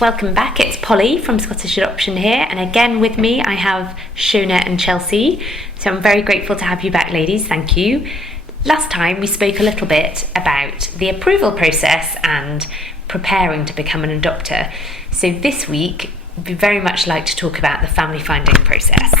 Welcome back, it's Polly from Scottish Adoption here, and again with me I have Shonagh and Chelsea, so I'm very grateful to have you back, ladies, thank you. Last time we spoke a little bit about the approval process and preparing to become an adopter, so this week we'd very much like to talk about the family finding process.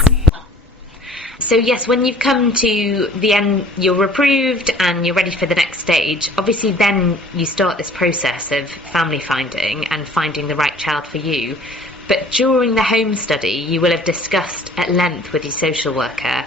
So yes, when you've come to the end, you're approved and you're ready for the next stage, obviously then you start this process of family finding and finding the right child for you. But during the home study, you will have discussed at length with your social worker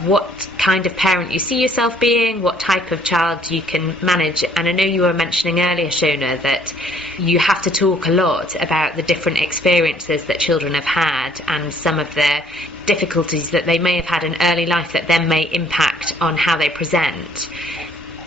what kind of parent you see yourself being, what type of child you can manage. And I know you were mentioning earlier, Shonagh, that you have to talk a lot about the different experiences that children have had and some of the difficulties that they may have had in early life that then may impact on how they present,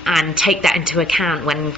and take that into account when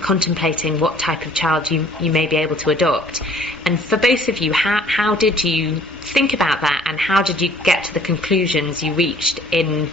contemplating what type of child you may be able to adopt. And for both of you, how did you think about that, and how did you get to the conclusions you reached in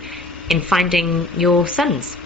finding your sons?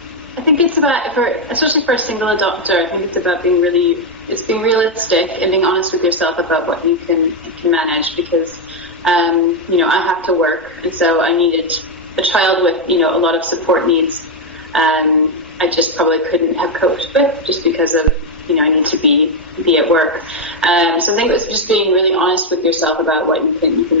I think it's about, especially for a single adopter, I think it's about being realistic and being honest with yourself about what you can manage, because I have to work, and so I needed a child with a lot of support needs. I just probably couldn't have coped with, just because of I need to be at work. So I think it was just being really honest with yourself about what you can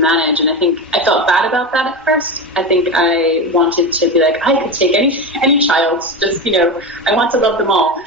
manage. And I think I felt bad about that at first. I think I wanted to be like, I could take any child, just I want to love them all.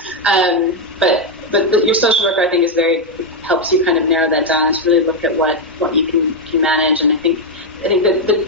But your social worker, I think, helps you kind of narrow that down, to really look at what you can manage. And I think that the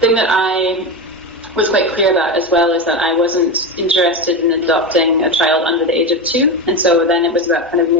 thing that I was quite clear about as well is that I wasn't interested in adopting a child under the age of 2, and so then it was about kind of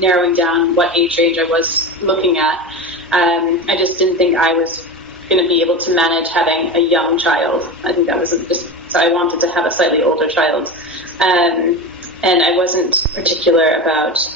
narrowing down what age range I was looking at. I just didn't think I was going to be able to manage having a young child. I think that was so I wanted to have a slightly older child, and I wasn't particular about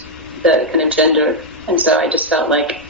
the kind of gender, and so I just felt like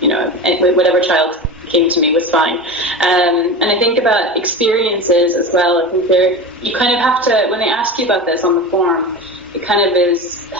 whatever child came to me was fine. And I think about experiences as well. I think you kind of have to, when they ask you about this on the form, it kind of is,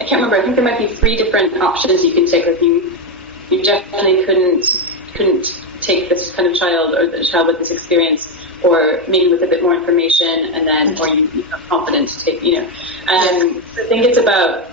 I can't remember, I think there might be 3 different options you can take. Like you definitely couldn't take this kind of child, or the child with this experience, or maybe with a bit more information, and then, or you're confident to take, So I think it's about,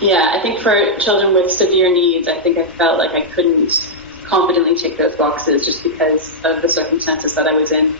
I think for children with severe needs, I think I felt like I couldn't confidently tick those boxes just because of the circumstances that I was in.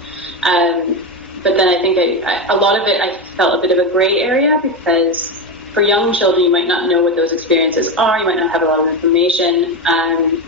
But then I think a lot of it, I felt a bit of a grey area, because for young children, you might not know what those experiences are. You might not have a lot of information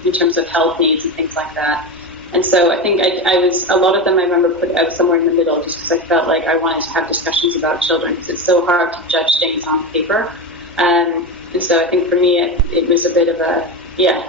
in terms of health needs and things like that. And so I think I was, a lot of them I remember put out somewhere in the middle, just because I felt like I wanted to have discussions about children, because it's so hard to judge things on paper. And so I think for me, it was a bit of a,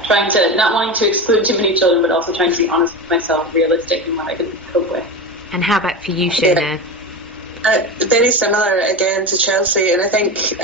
trying to, not wanting to exclude too many children, but also trying to be honest with myself, realistic in what I could cope with. And how about for you, Shonagh? Very similar again to Chelsea, and I think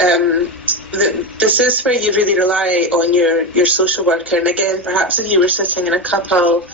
this is where you really rely on your social worker. And again, perhaps if you were sitting in a couple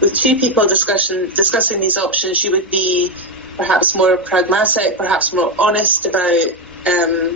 with 2 people discussing these options, you would be perhaps more pragmatic, perhaps more honest about.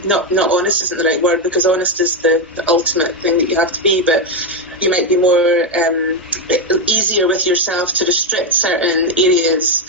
Not honest isn't the right word, because honest is the ultimate thing that you have to be, but you might be more easier with yourself to restrict certain areas,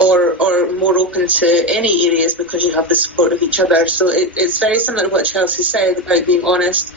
or more open to any areas, because you have the support of each other. So it's very similar to what Chelsea said about being honest.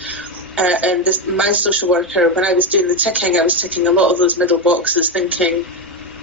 And my social worker, when I was doing the ticking, I was ticking a lot of those middle boxes, thinking,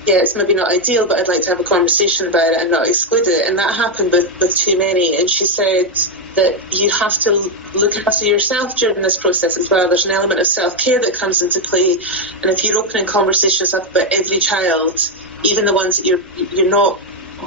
it's maybe not ideal, but I'd like to have a conversation about it and not exclude it. And that happened with too many. And she said that you have to look after yourself during this process as well. There's an element of self-care that comes into play. And if you're opening conversations up about every child, even the ones that you're not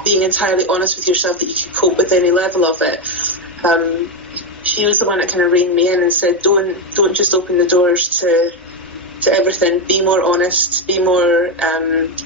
being entirely honest with yourself that you can cope with any level of it, she was the one that kind of reined me in and said, don't just open the doors to everything. Be more honest, be more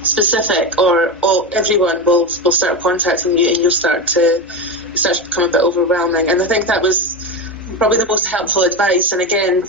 specific, or everyone will start contacting you, and you'll start to become a bit overwhelming. And I think that was probably the most helpful advice. And again,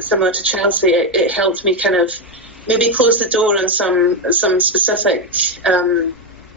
similar to Chelsea, it helped me kind of maybe close the door on some specific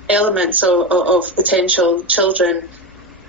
elements of potential children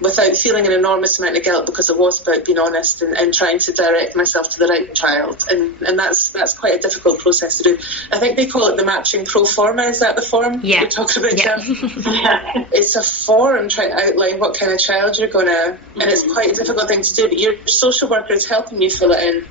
without feeling an enormous amount of guilt, because it was about being honest and trying to direct myself to the right child. And that's quite a difficult process to do. I think they call it the matching pro forma. Is that the form you're talking about? Yeah. Yeah. It's a form trying to outline what kind of child you're going to, and it's quite a difficult thing to do, but your social worker is helping you fill it in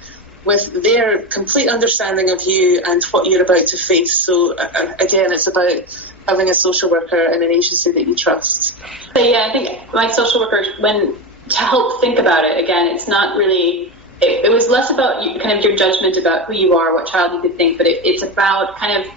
with their complete understanding of you and what you're about to face. So again, it's about having a social worker and an agency that you trust. But yeah, I think my social worker, to help think about it, again, it's not really, it was less about you, kind of your judgment about who you are, what child you could think, but it's about kind of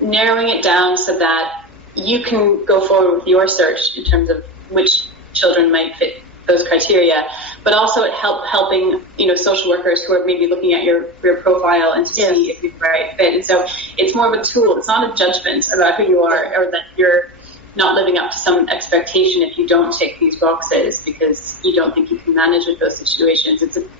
narrowing it down so that you can go forward with your search in terms of which children might fit those criteria, but also it helping social workers who are maybe looking at your profile and to see if you're the right fit. And so it's more of a tool. It's not a judgment about who you are or that you're not living up to some expectation if you don't tick these boxes because you don't think you can manage with those situations. It's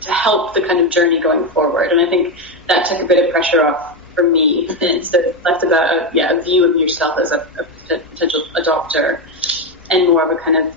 to help the kind of journey going forward. And I think that took a bit of pressure off for me. And it's less about a view of yourself as a potential adopter and more of a kind of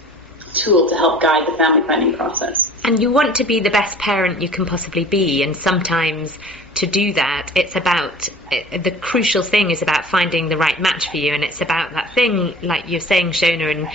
tool to help guide the family finding process. And you want to be the best parent you can possibly be, and sometimes to do that it's about the crucial thing is about finding the right match for you, and it's about that thing like you're saying, Shonagh,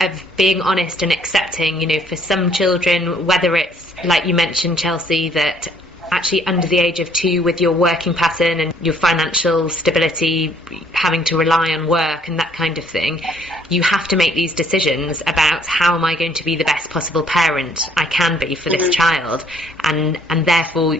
and of being honest and accepting, for some children, whether it's like you mentioned, Chelsea, that actually under the age of 2 with your working pattern and your financial stability, having to rely on work and that kind of thing, you have to make these decisions about how am I going to be the best possible parent I can be for this child, and therefore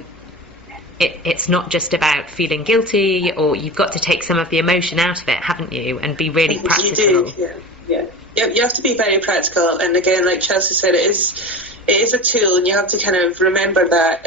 it's not just about feeling guilty, or you've got to take some of the emotion out of it, haven't you, and be really practical. You do, yeah. You have to be very practical, and again, like Chelsea said, it is a tool, and you have to kind of remember that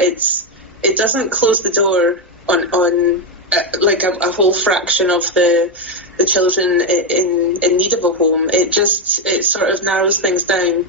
it doesn't close the door on like a whole fraction of the children in need of a home. It sort of narrows things down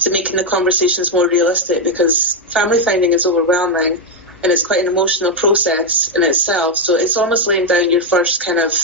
to making the conversations more realistic, because family finding is overwhelming and it's quite an emotional process in itself. So it's almost laying down your first kind of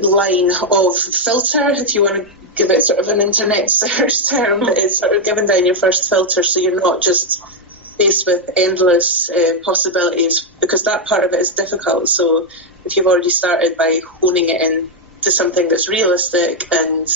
line of filter, if you want to give it sort of an internet search term, but it's sort of giving down your first filter so you're not just faced with endless possibilities, because that part of it is difficult. So if you've already started by honing it in to something that's realistic and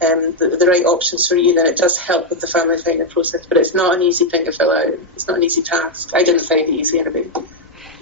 the right options for you, then it does help with the family finding process. But it's not an easy thing to fill out. It's not an easy task. I didn't find it easy anyway.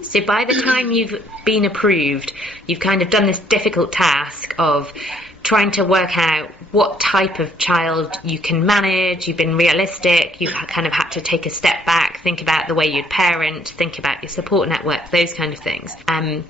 So by the time you've been approved, you've kind of done this difficult task of trying to work out what type of child you can manage. You've been realistic. You've kind of had to take a step back, think about the way you'd parent, think about your support network, those kind of things. And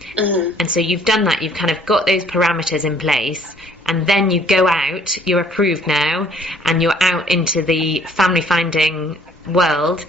so you've done that. You've kind of got those parameters in place, and then you go out. You're approved now, and you're out into the family finding world.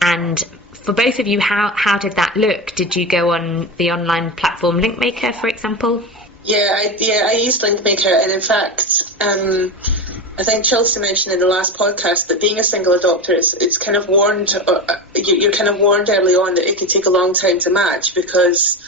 And for both of you, how did that look? Did you go on the online platform Linkmaker, for example? Yeah, I used Linkmaker, and in fact, I think Chelsea mentioned in the last podcast that being a single adopter, it's kind of warned. You're kind of warned early on that it could take a long time to match, because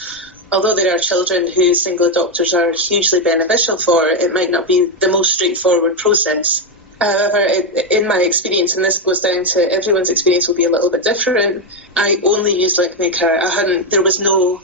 although there are children who single adopters are hugely beneficial for, it might not be the most straightforward process. However, in my experience, and this goes down to everyone's experience will be a little bit different, I only used Linkmaker. There was no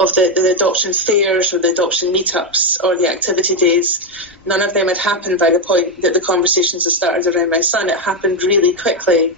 of the adoption fairs or the adoption meetups or the activity days. None of them had happened by the point that the conversations had started around my son. It happened really quickly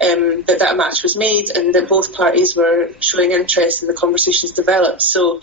that match was made and that both parties were showing interest and the conversations developed. So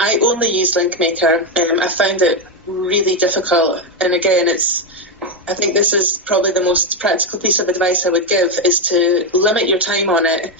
I only used Linkmaker. I found it really difficult. And again, I think this is probably the most practical piece of advice I would give, is to limit your time on it,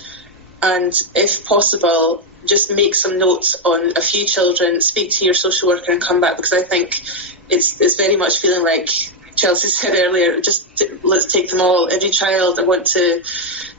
and if possible, just make some notes on a few children, speak to your social worker and come back, because I think it's very much feeling like Chelsea said earlier, just let's take them all, every child I want to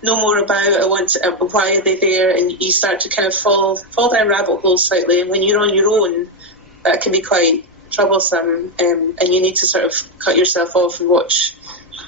know more about, why are they there, and you start to kind of fall down rabbit holes slightly, and when you're on your own, that can be quite troublesome, and you need to sort of cut yourself off and watch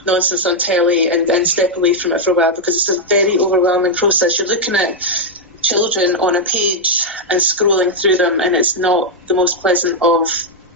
nonsense on telly and step away from it for a while, because it's a very overwhelming process. You're looking at children on a page and scrolling through them, and it's not the most pleasant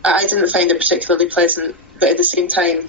I didn't find it particularly pleasant, but at the same time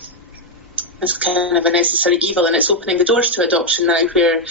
as kind of a necessary evil, and it's opening the doors to adoption now, where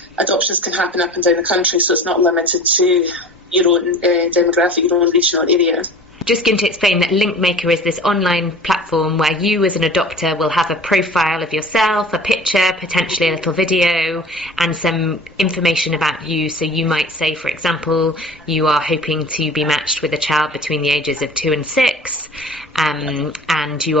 adoptions can happen up and down the country, so it's not limited to your own demographic, your own regional area. Just going to explain that Linkmaker is this online platform where you as an adopter will have a profile of yourself, a picture, potentially a little video, and some information about you. So you might say, for example, you are hoping to be matched with a child between the ages of 2 and 6, and you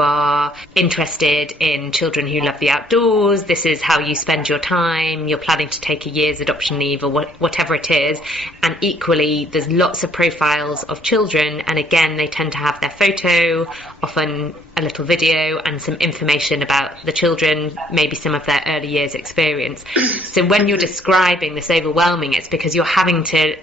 are interested in children who love the outdoors. This is how you spend your time. You're planning to take a year's adoption leave, or whatever it is. And equally, there's lots of profiles of children, and again, they tend to have their photo, often a little video, and some information about the children, maybe some of their early years experience. So when you're describing this overwhelming, it's because you're having to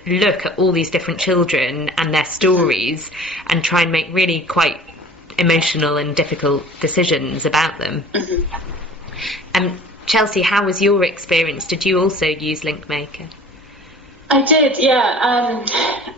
look at all these different children and their stories and try and make really quite emotional and difficult decisions about them. Chelsea, how was your experience? Did you also use Linkmaker? I did, yeah.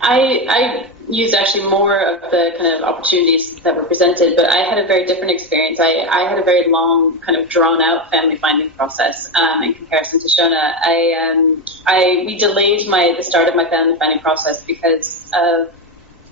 I used actually more of the kind of opportunities that were presented, but I had a very different experience. I had a very long, kind of drawn-out family finding process in comparison to Shonagh. We delayed the start of my family finding process because of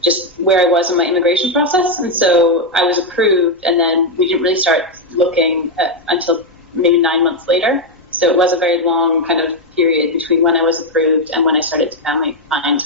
just where I was in my immigration process, and so I was approved, and then we didn't really start looking until maybe 9 months later. So it was a very long kind of period between when I was approved and when I started to family find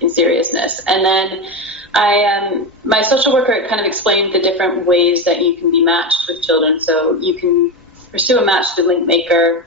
in seriousness. And then my social worker kind of explained the different ways that you can be matched with children. So you can pursue a match through Linkmaker.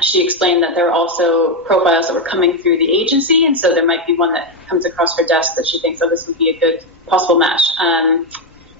She explained that there are also profiles that were coming through the agency, and so there might be one that comes across her desk that she thinks, oh, this would be a good possible match.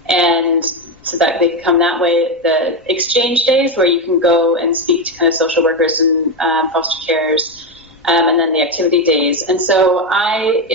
And so that they come that way. The exchange days where you can go and speak to kind of social workers and foster carers, and then the activity days. And so I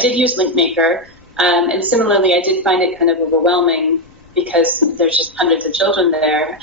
did use Linkmaker, and similarly, I did find it kind of overwhelming because there's just hundreds of children there.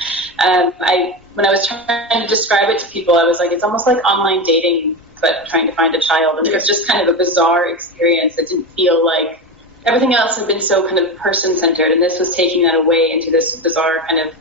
When I was trying to describe it to people, I was like, it's almost like online dating, but trying to find a child. And it was just kind of a bizarre experience. It didn't feel like everything else had been so kind of person-centered, and this was taking that away into this bizarre kind of,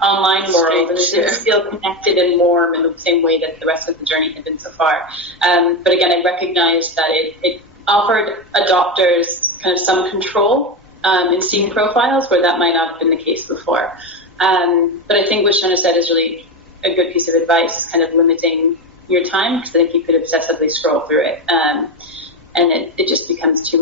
online world, and it didn't feel connected and warm in the same way that the rest of the journey had been so far. But again, I recognized that it offered adopters kind of some control in seeing profiles where that might not have been the case before. But I think what Shonagh said is really a good piece of advice, kind of limiting your time, because I think you could obsessively scroll through it. And it just becomes too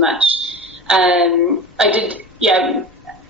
much. I did,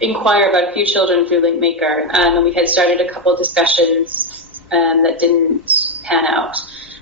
inquire about a few children through Linkmaker, and we had started a couple of discussions that didn't pan out.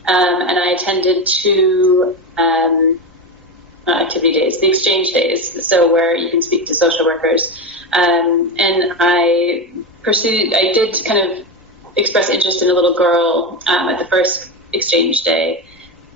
And I attended 2 activity days, the exchange days, so where you can speak to social workers. And I did kind of express interest in a little girl at the first exchange day.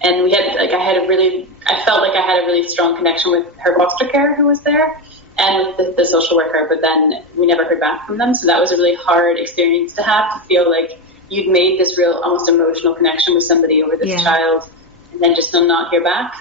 And I felt like I had a really strong connection with her foster carer who was there and with the social worker, but then we never heard back from them. So that was a really hard experience to have, to feel like you'd made this real, almost emotional connection with somebody over this child, and then just not hear back.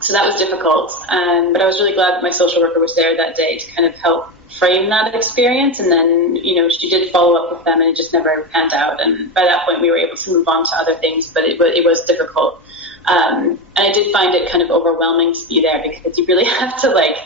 So that was difficult. But I was really glad that my social worker was there that day to kind of help frame that experience. And then, she did follow up with them, and it just never panned out. And by that point, we were able to move on to other things, but it was difficult. And I did find it kind of overwhelming to be there, because you really have to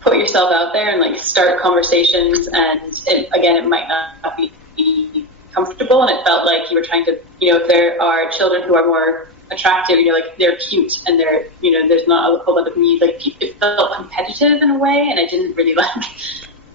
put yourself out there and start conversations. And it might not be comfortable. And it felt like you were trying to, if there are children who are more attractive, and you're like, they're cute, and they're, there's not a whole lot of need. It felt competitive in a way, and I didn't really like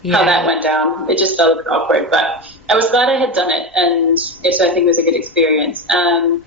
how that went down. It just felt a bit awkward, but I was glad I had done it, and so I think it was a good experience. And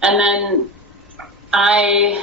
then I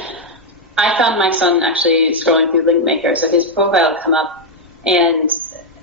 found my son actually scrolling through Linkmaker, so his profile had come up, and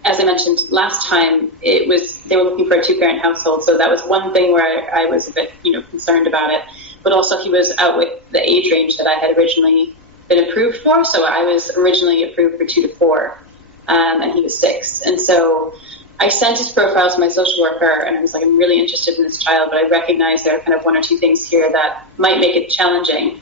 as I mentioned last time, they were looking for a 2-parent household, so that was one thing where I was a bit, concerned about it. But also he was out with the age range that I had originally been approved for. So I was originally approved for 2 to 4, and he was 6. And so I sent his profile to my social worker, and I was like, I'm really interested in this child, but I recognize there are kind of 1 or 2 things here that might make it challenging.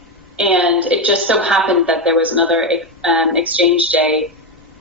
And it just so happened that there was another exchange day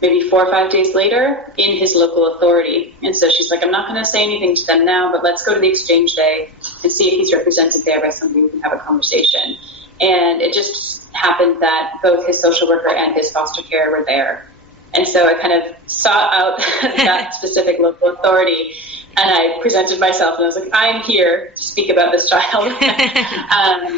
maybe 4 or 5 days later in his local authority. And so she's like, I'm not going to say anything to them now, but let's go to the exchange day and see if he's represented there by somebody who can have a conversation. And it just happened that both his social worker and his foster care were there. And so I kind of sought out that specific local authority, and I presented myself, and I was like, I'm here to speak about this child.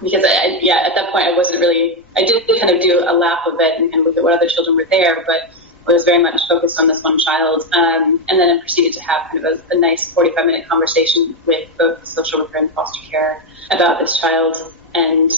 Because at that point I did kind of do a lap of it and kind of look at what other children were there, but I was very much focused on this one child. And then I proceeded to have kind of a nice 45-minute conversation with both the social worker and foster care about this child and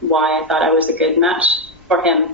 why I thought I was a good match for him.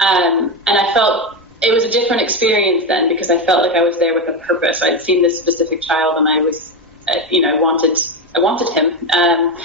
And I felt it was a different experience then, because I felt like I was there with a purpose. I'd seen this specific child, and I was, I wanted him. And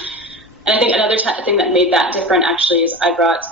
I think another thing that made that different actually is I brought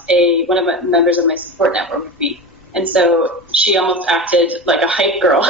one of the members of my support network with me. And so she almost acted like a hype girl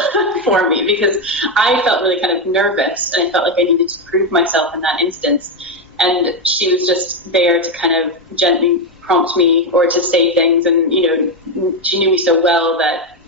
for me, because I felt really kind of nervous, and I felt like I needed to prove myself in that instance. And she was just there to kind of gently prompt me or to say things. And, she knew me so well that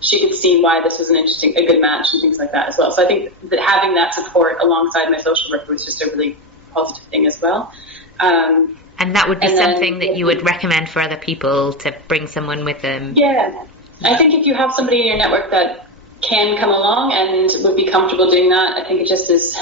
she could see why this was a good match and things like that as well. So I think that having that support alongside my social worker was just a really positive thing as well. And that would be something that you would recommend for other people, to bring someone with them? Yeah. I think if you have somebody in your network that can come along and would be comfortable doing that, I think it just is,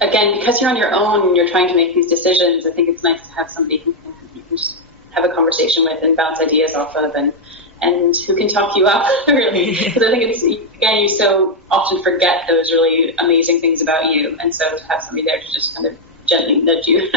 again, because you're on your own and you're trying to make these decisions, I think it's nice to have somebody who you can just have a conversation with and bounce ideas off of, and who can talk you up, really. Because I think it's, again, you so often forget those really amazing things about you. And so to have somebody there to just kind of gently nudge you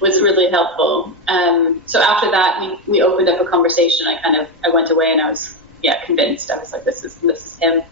was really helpful. So after that, we opened up a conversation. I went away and I was convinced. I was like, this is him.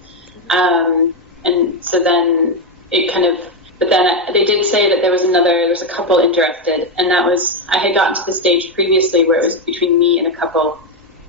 And so then it kind of, but then they did say that there was a couple interested, and that was, I had gotten to the stage previously where it was between me and a couple,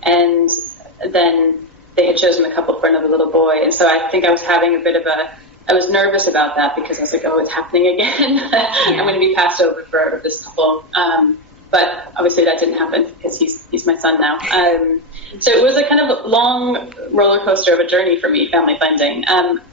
and then they had chosen a couple for another little boy. And so I think I was having I was nervous about that, because I was like, oh, it's happening again. I'm going to be passed over for this couple. But obviously that didn't happen, because he's my son now. So it was a kind of long roller coaster of a journey for me, family finding.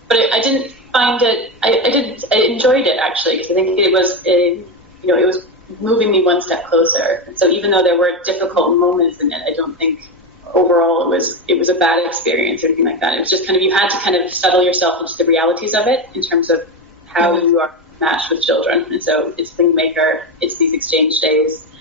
But I didn't find it, I enjoyed it actually, because I think it was moving me one step closer. And so even though there were difficult moments in it, I don't think overall it was a bad experience or anything like that. It was just kind of, you had to kind of settle yourself into the realities of it in terms of how you are matched with children. And so it's Thinkmaker, it's these exchange days.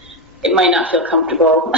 It might not feel comfortable,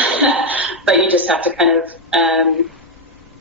but you just have to kind of,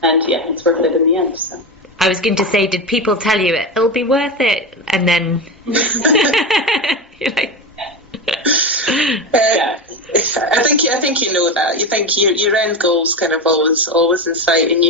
it's worth it in the end. So. I was going to say, did people tell you it'll be worth it? And then you're like, I think you know that. You think your end goal's kind of always in sight, and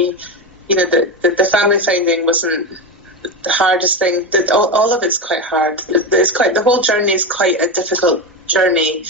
the family finding wasn't the hardest thing. All of it's quite hard. The whole journey is quite a difficult journey.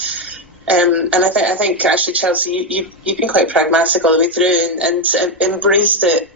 And I think actually, Chelsea, you've been quite pragmatic all the way through and embraced it,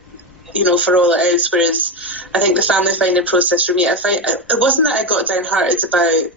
for all it is. Whereas I think the family finding process for me, it wasn't that I got downhearted about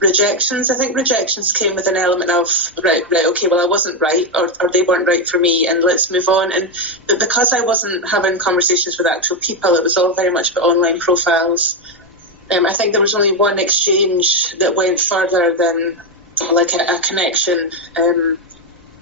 rejections. I think rejections came with an element of right, okay, well, I wasn't right, or they weren't right for me, and let's move on. But because I wasn't having conversations with actual people, it was all very much about online profiles. I think there was only one exchange that went further than like a connection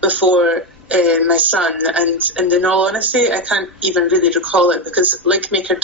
before my son, and in all honesty, I can't even really recall it, because Thinkmaker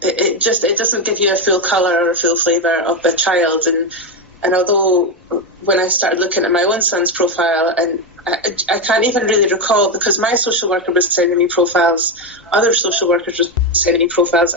it doesn't give you a full colour or a full flavour of a child, and although when I started looking at my own son's profile, and I can't even really recall, because my social worker was sending me profiles, other social workers were sending me profiles.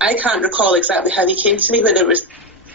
I can't recall exactly how he came to me, whether it was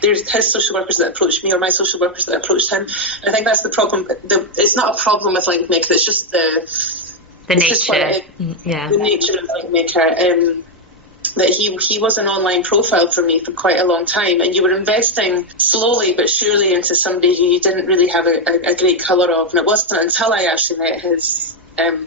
there's his social workers that approached me or my social workers that approached him. And I think that's the problem. It's not a problem with Thinkmaker, it's just the nature. The nature of Thinkmaker. That he was an online profile for me for quite a long time, and you were investing slowly but surely into somebody who you didn't really have a great colour of. And it wasn't until I actually met his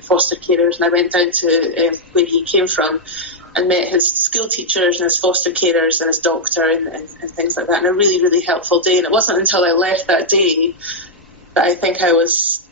foster carers, and I went down to where he came from and met his school teachers and his foster carers and his doctor and things like that, and a really, really helpful day. And it wasn't until I left that day that I think I was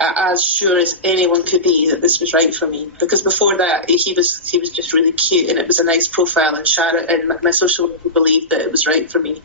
as sure as anyone could be that this was right for me. Because before that, he was just really cute, and it was a nice profile, and Sharon and my social worker believed that it was right for me.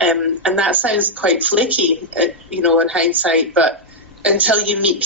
And that sounds quite flaky, in hindsight, but until you meet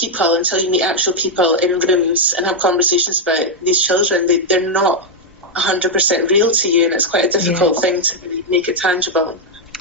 actual people in rooms and have conversations about these children, they're not 100% real to you, and it's quite a difficult thing to really make it tangible.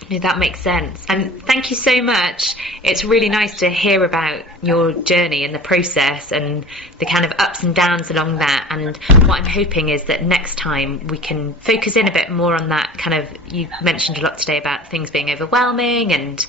No, that makes sense. And thank you so much. It's really nice to hear about your journey and the process and the kind of ups and downs along that. And what I'm hoping is that next time we can focus in a bit more on that kind of, you mentioned a lot today about things being overwhelming and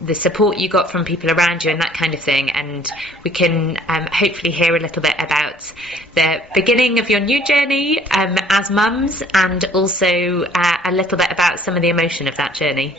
the support you got from people around you and that kind of thing. And we can hopefully hear a little bit about the beginning of your new journey as mums, and also a little bit about some of the emotion of that journey.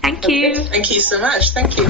Thank you. Thank you so much. Thank you.